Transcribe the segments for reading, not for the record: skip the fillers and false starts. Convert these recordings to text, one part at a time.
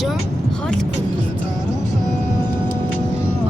хожим хоолгүй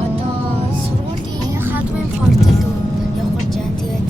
одоо сургуулийн хадмын портал явах гэж байна. Тэгээд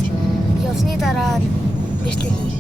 явсны дараа бэртэг хийх.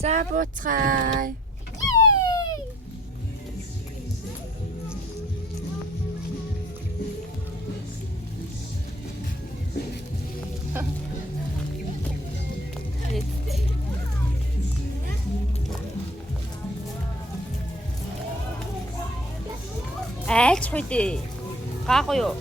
За буцгаая. Айлч хүйдээ. Гаагүй юу?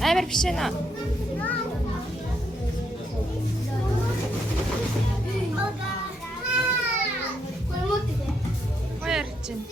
Амар биш ээ наа. Хоёр чинь.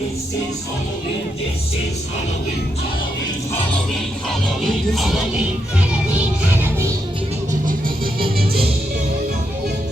This is Halloween, this is Halloween, Halloween, Halloween, Halloween, Halloween, Halloween,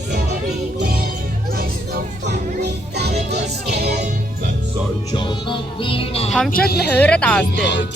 Halloween. Let's go fun without a good scare. That's our job. But we're not. Хамчууд нь хуураад аваад.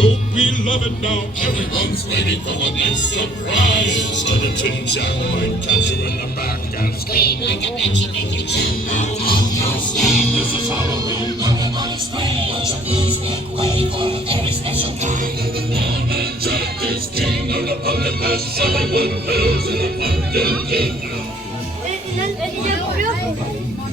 Don't we love it now? Everyone's waiting for the next surprise. Start a tin jack might catch you in the back and scream like a banshee, make you jump out of your skin. This is Halloween. Everybody scream, watch your blues make way for a very special guy. Norman Jack is king of the pumpkin patch. Everyone knows in the pumpkin king now.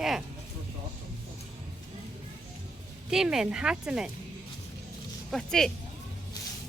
Yeah. Тийм ээ, хаацсан байна. Буцъя.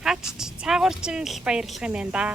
Хаач цаагуур чинь л баярлах юм байна да.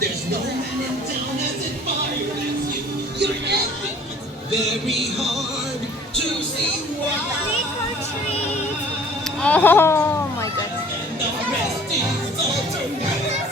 There's no man in town as admires you. You're acting very hard to see why. Oh my god. And the rest is automatic.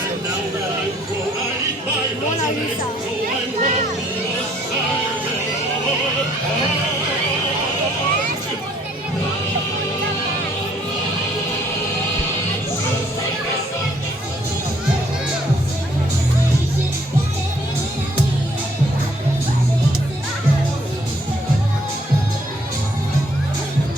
And now that I grow, I eat my Mona Lisa.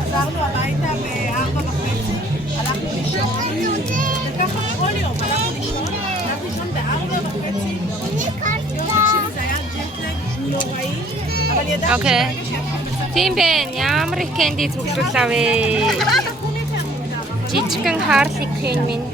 חזרנו הביתה ב-4:30, הלכנו לישון, וככה כל יום הלכנו לישון, הלכנו לישון ב-4:30, תקשיבי, זה היה ג'טלג נוראי, אבל ידעתי שברגע שיתחיל בצד... Тийм байна. Ямар их кэнди цуглуулаа вэ? Жижигхэн хаарлыг хэн минь.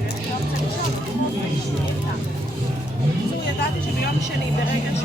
ידעתי שביום שני ברגע ש...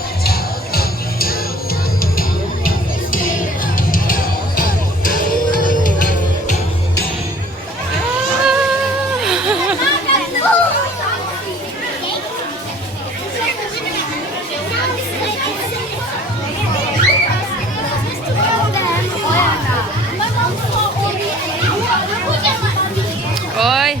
Ôi.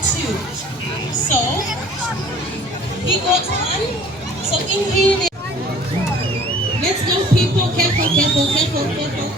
Two. So he goes on. So in here, let's go, people. Careful, careful, careful, careful.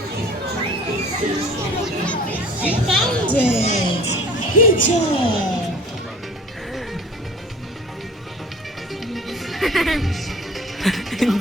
You found it. Good job.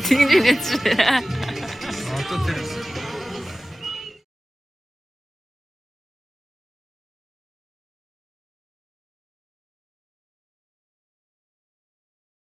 Tingin niya siya. 또 때렸어.